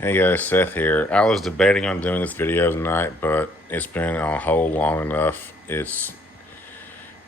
Hey guys, Seth here. I was debating on doing this video tonight, but it's been on hold long enough. It's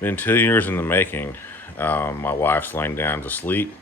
been 2 years in the making. My wife's laying down to sleep.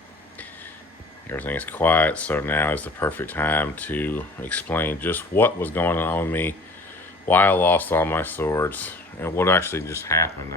Everything is quiet, so now is the perfect time to explain just what was going on with me, why I lost all my swords, and what actually just happened.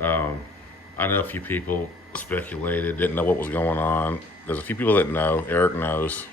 I know a few people speculated, didn't know what was going on. There's a few people that know. Eric knows.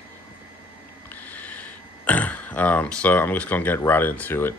So I'm just going to get right into it.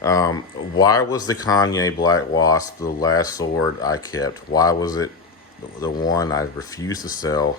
Why was the Kaneie Black Wasp the last sword I kept? Why was it the one I refused to sell?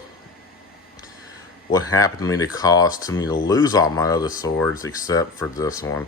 What happened to me to cause me to lose all my other swords except for this one?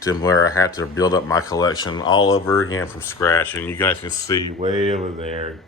To where I had to build up my collection all over again from scratch. And you guys can see way over there,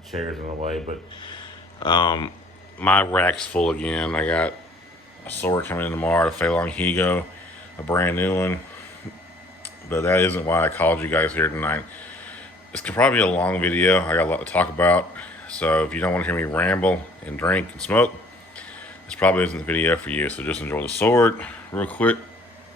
the chair's in the way, but my rack's full again. I got a sword coming in tomorrow, a Fei Long Higo, a brand new one. But that isn't why I called you guys here tonight. This could probably be a long video. I got a lot to talk about. So if you don't want to hear me ramble and drink and smoke, this probably isn't the video for you. So just enjoy the sword real quick,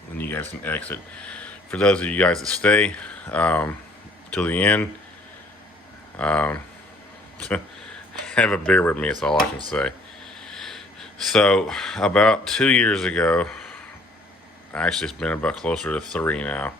and you guys can exit. For those of you guys that stay till the end, have a beer with me. That's all I can say. So about 2 years ago, actually it's been about closer to 3 now.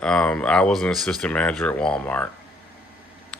I was an assistant manager at Walmart.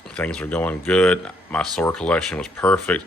Things were going good. My sword collection was perfect.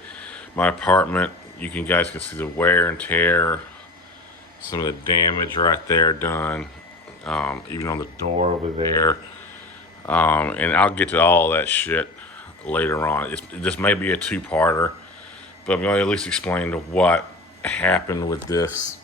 My apartment, guys can see the wear and tear, some of the damage right there done, even on the door over there. And I'll get to all that shit later on. This may be a two-parter, but I'm going to at least explain what happened with this,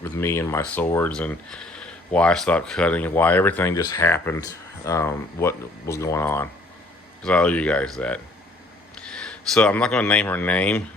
with me and my swords, and why I stopped cutting, and why everything just happened, what was going on. Because I owe you guys that. So I'm not going to name her name.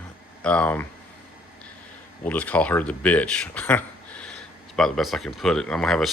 We'll just call her the bitch. It's about the best I can put it. I'm going to have a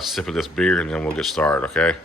sip of this beer, and then we'll get started, okay?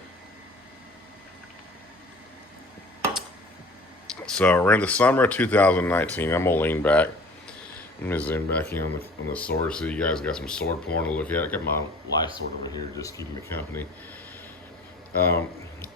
So around the summer of 2019, I'm going to lean back. I'm going to zoom back in on the sword so you guys got some sword porn to look at. I got my life sword over here just keeping me company.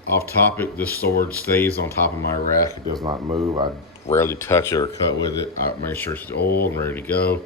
Off topic, this sword stays on top of my rack. It does not move. I rarely touch it or cut with it. I make sure she's old and ready to go.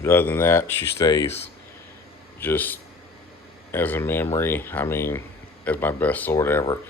But other than that, she stays just as a memory. As my best sword ever.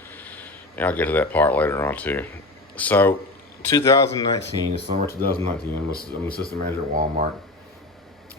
And I'll get to that part later on too. So 2019, summer 2019, I'm an assistant manager at Walmart.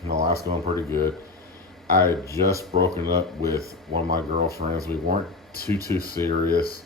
My life's going pretty good. I had just broken up with one of my girlfriends. We weren't too serious.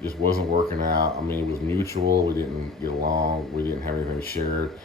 It just wasn't working out. It was mutual. We didn't get along. We didn't have anything shared.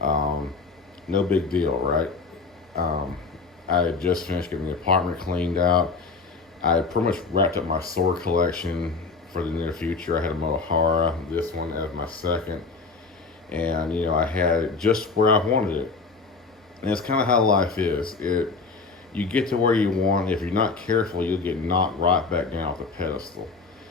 No big deal, right? I had just finished getting the apartment cleaned out. I had pretty much wrapped up my sword collection for the near future. I had a Mohara, this one as my second. And, I had it just where I wanted it. And it's kind of how life is. You get to where you want. If you're not careful, you'll get knocked right back down off the pedestal.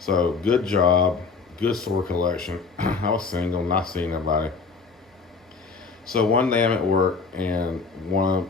So, good job, good sword collection. I was single, not seeing nobody. So one day I'm at work, and we'll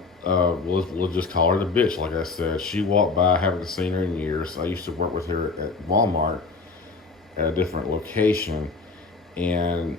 just call her the bitch, like I said. She walked by, I haven't seen her in years. I used to work with her at Walmart at a different location, and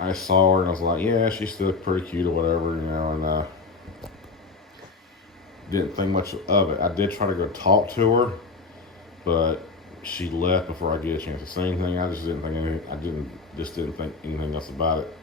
I saw her and I was like, yeah, she's still pretty cute or whatever, and didn't think much of it. I did try to go talk to her, but she left before I get a chance to say anything. I just didn't think anything. Didn't think anything else about it.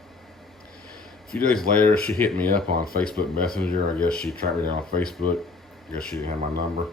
A few days later, she hit me up on Facebook Messenger. I guess she tracked me down on Facebook. I guess she didn't have my number,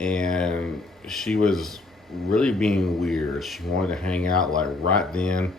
and she was really being weird. She wanted to hang out like right then,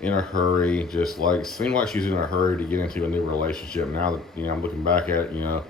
in a hurry. Just like seemed like she's in a hurry to get into a new relationship. Now that I'm looking back at it,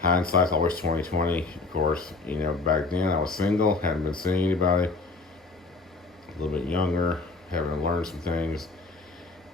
hindsight's always 2020. Of course, back then I was single, hadn't been seeing anybody, a little bit younger, having to learn some things.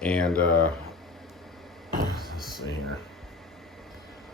And let's see here.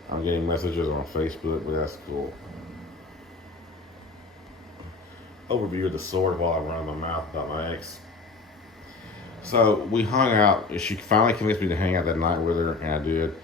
I'm getting messages on Facebook, but that's cool. Overview of the sword while I run my mouth about my ex. So we hung out. She finally convinced me to hang out that night with her, and I did.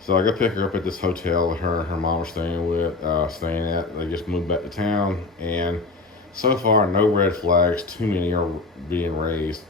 So I go pick her up at this hotel that her and her mom were staying at. They just moved back to town, and so far no red flags. Too many are being raised.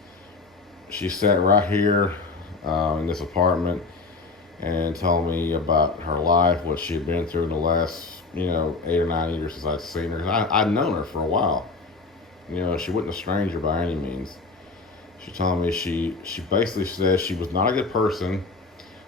She sat right here in this apartment and told me about her life, what she had been through in the last 8 or 9 years since I'd seen her. I'd known her for a while. She wasn't a stranger by any means. She told me she basically said she was not a good person.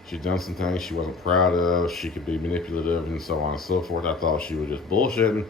She'd done some things she wasn't proud of. She could be manipulative and so on and so forth. I thought she was just bullshitting,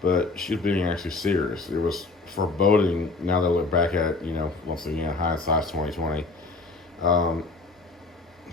but she was being actually serious. It was foreboding. Now that I look back at once again hindsight's 2020,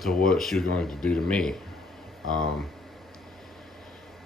to what she was going to do to me. Um,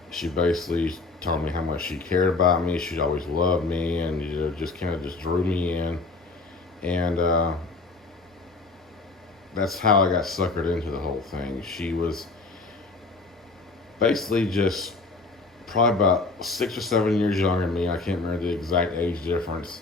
she basically told me how much she cared about me. She'd always loved me, and just kind of just drew me in, and that's how I got suckered into the whole thing. She was basically just probably about 6 or 7 years younger than me. I can't remember the exact age difference.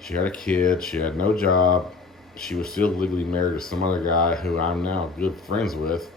She had a kid. She had no job. She was still legally married to some other guy who I'm now good friends with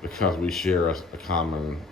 because we share a common,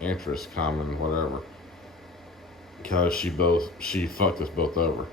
interest, common whatever. Because she fucked us both over.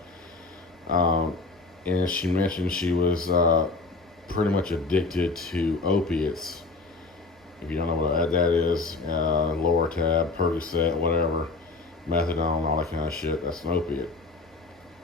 And she mentioned she was pretty much addicted to opiates. If you don't know what that is, Loratab, Percocet, whatever, methadone, all that kind of shit, that's an opiate.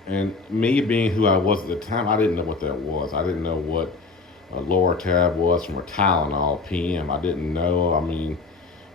And me being who I was at the time, I didn't know what that was. I didn't know what Loratab was from a Tylenol PM. I didn't know. I mean,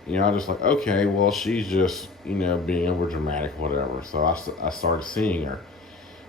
I just like, okay, well, she's just, being over dramatic, whatever. So I started seeing her.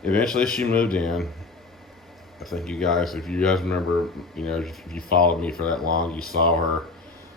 Eventually, she moved in. I think if you guys remember, if you followed me for that long, you saw her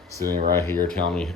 sitting right here telling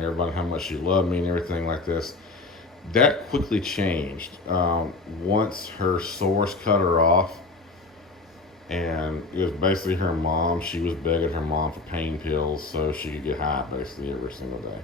everybody how much she loved me and everything like this. That quickly changed once her source cut her off, and it was basically her mom. She was begging her mom for pain pills so she could get high basically every single day.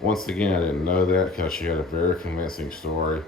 Once again, I didn't know that because she had a very convincing story.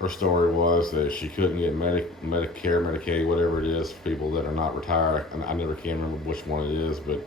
Her story was that she couldn't get Medicare, Medicaid, whatever it is for people that are not retired. And I never can remember which one it is, but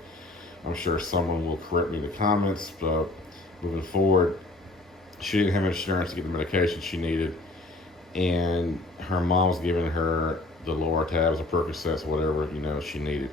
I'm sure someone will correct me in the comments. But moving forward, she didn't have insurance to get the medication she needed, and her mom was giving her the Loratabs, the Percocets, whatever she needed.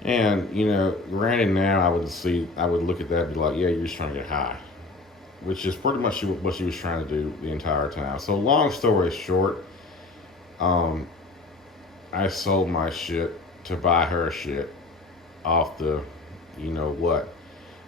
And granted, now I would look at that and be like, yeah, you're just trying to get high, which is pretty much what she was trying to do the entire time. So long story short, I sold my shit to buy her shit off the, what.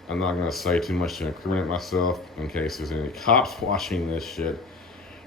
I'm not going to say too much to incriminate myself in case there's any cops watching this shit,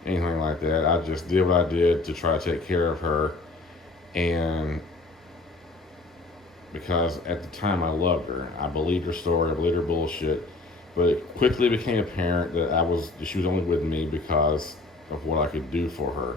anything like that. I just did what I did to try to take care of her, and because at the time I loved her. I believed her story, I believed her bullshit, but it quickly became apparent that she was only with me because of what I could do for her.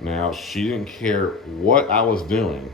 Now, she didn't care what I was doing.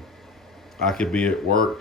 I could be at work,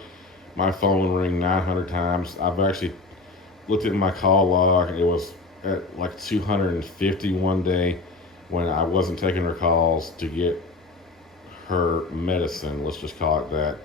my phone would ring 900 times. I've actually looked at my call log, and it was at like 250 one day when I wasn't taking her calls to get her medicine, let's just call it that.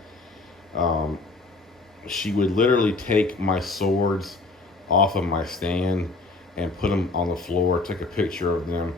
She would literally take my swords off of my stand and put them on the floor, take a picture of them,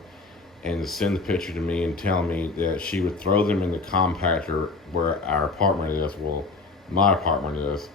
and send the picture to me and tell me that she would throw them in the compactor where our apartment is, well, my apartment is,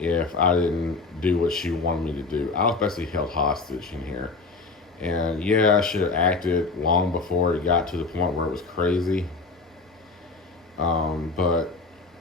if I didn't do what she wanted me to do. I was basically held hostage in here. And yeah, I should have acted long before it got to the point where it was crazy. But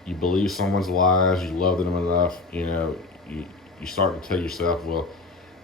you believe someone's lies, you love them enough, you start to tell yourself, well,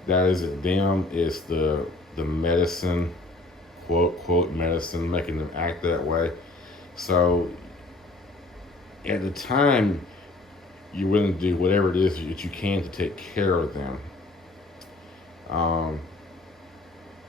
that isn't them, it's the medicine, quote medicine, making them act that way. So at the time, you're willing to do whatever it is that you can to take care of them.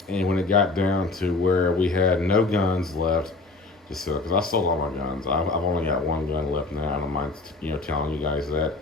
And when it got down to where we had no guns left to sell, because I sold all my guns. I've only got one gun left now. I don't mind, telling you guys that.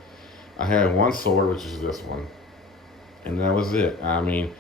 I had one sword, which is this one, and that was it. I mean,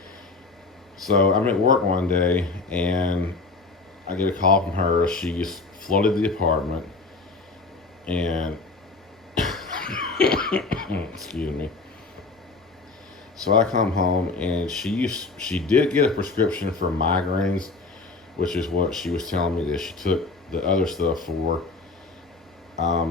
so I'm at work one day, and I get a call from her. She's flooded the apartment, and excuse me. So I come home, and she did get a prescription for migraines, which is what she was telling me that she took the other stuff for.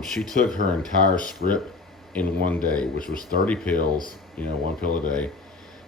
She took her entire script in one day, which was 30 pills, one pill a day.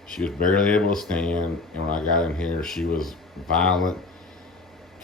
She was barely able to stand, and when I got in here, she was violent,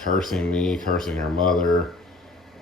cursing me, cursing her mother.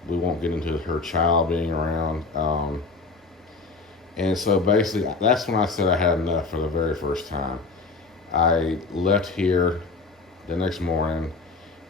We won't get into her child being around. And so basically, that's when I said I had enough for the very first time. I left here the next morning,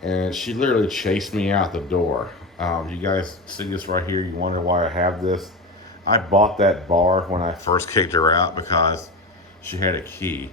and she literally chased me out the door. You guys see this right here? You wonder why I have this? I bought that bar when I first kicked her out because she had a key.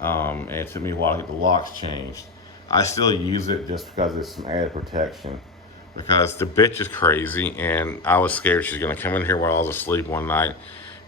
And it took me a while to get the locks changed. I still use it just because it's some added protection. Because the bitch is crazy, and I was scared she's gonna come in here while I was asleep one night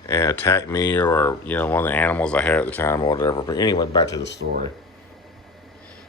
and attack me or, one of the animals I had at the time or whatever. But anyway, back to the story.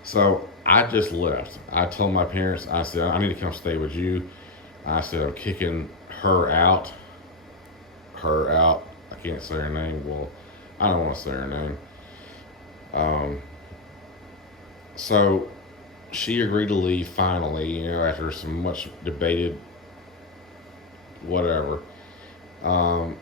So I just left. I told my parents, I said, I need to come stay with you. I said, I'm kicking her out. I can't say her name. Well, I don't want to say her name. So she agreed to leave finally, after some much debated whatever. I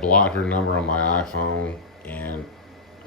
blocked her number on my iPhone, and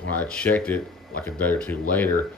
when I checked it like a day or two later,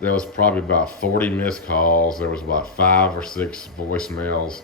there was probably about 40 missed calls. There was about 5 or 6 voicemails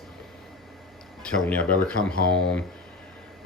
telling me I better come home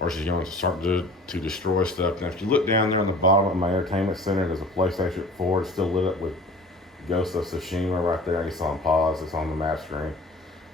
or she's going to start to destroy stuff. Now, if you look down there on the bottom of my entertainment center, there's a PlayStation 4. It's still lit up with Ghost of Tsushima right there. You saw on pause. It's on the map screen.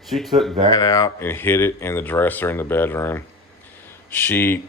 She took that out and hid it in the dresser in the bedroom. I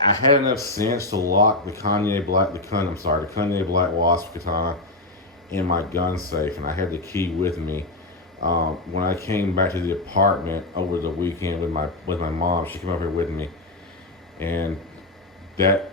had enough sense to lock the Kaneie Black Wasp katana in my gun safe, and I had the key with me. When I came back to the apartment over the weekend with my mom, she came up here with me, and that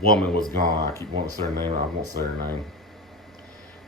woman was gone. I keep wanting to say her name, I won't say her name.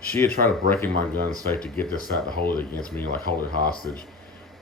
She had tried to break in my gun safe to get this out to hold it against me, like hold it hostage.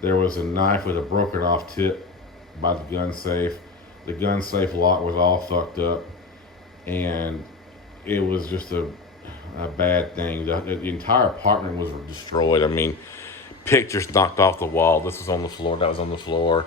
There was a knife with a broken off tip by the gun safe. The gun safe lock was all fucked up, and it was just a bad thing. The entire apartment was destroyed. I mean, pictures knocked off the wall. This was on the floor. That was on the floor.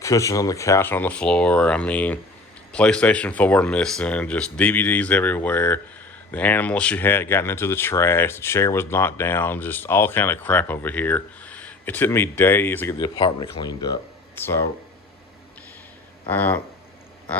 Cushions on the couch on the floor. I mean, PlayStation 4 missing. Just DVDs everywhere. The animals she had gotten into the trash. The chair was knocked down. Just all kind of crap over here. It took me days to get the apartment cleaned up. So, I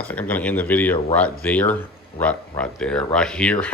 think I'm going to end the video right there. Right here.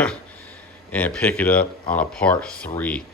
And pick it up on a part 3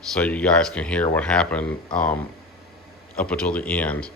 so you guys can hear what happened up until the end.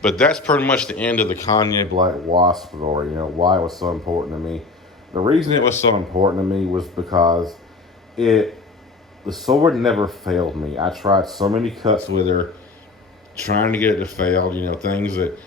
But that's pretty much the end of the Kaneie Black Wasp story. Why it was so important to me. The reason it was so important to me was because the sword never failed me. I tried so many cuts with her, trying to get it to fail. Things that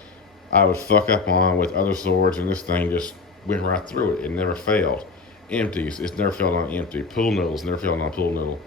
I would fuck up on with other swords, and this thing just went right through it. It never failed. Empties, it's never failed on empty. Pool noodles, never failed on pool noodle.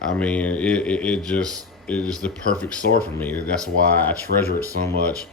I mean, it is the perfect sword for me. That's why I treasure it so much.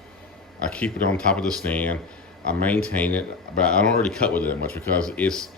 I keep it on top of the stand. I maintain it, but I don't really cut with it that much because it's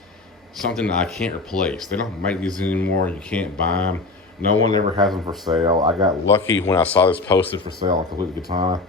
something that I can't replace. They don't make these anymore. You can't buy them. No one ever has them for sale. I got lucky when I saw this posted for sale on Complete Katana,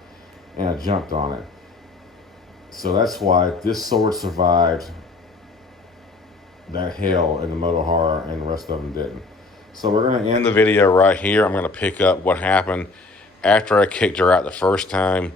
and I jumped on it. So that's why this sword survived that hell in the Moto Horror, and the rest of them didn't. So we're going to end the video right here. I'm going to pick up what happened after I kicked her out the first time.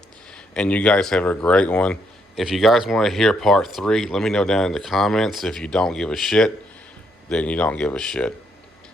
And you guys have a great one. If you guys want to hear part 3, let me know down in the comments. If you don't give a shit, then you don't give a shit.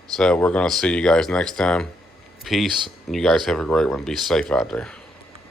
So we're going to see you guys next time. Peace. And you guys have a great one. Be safe out there.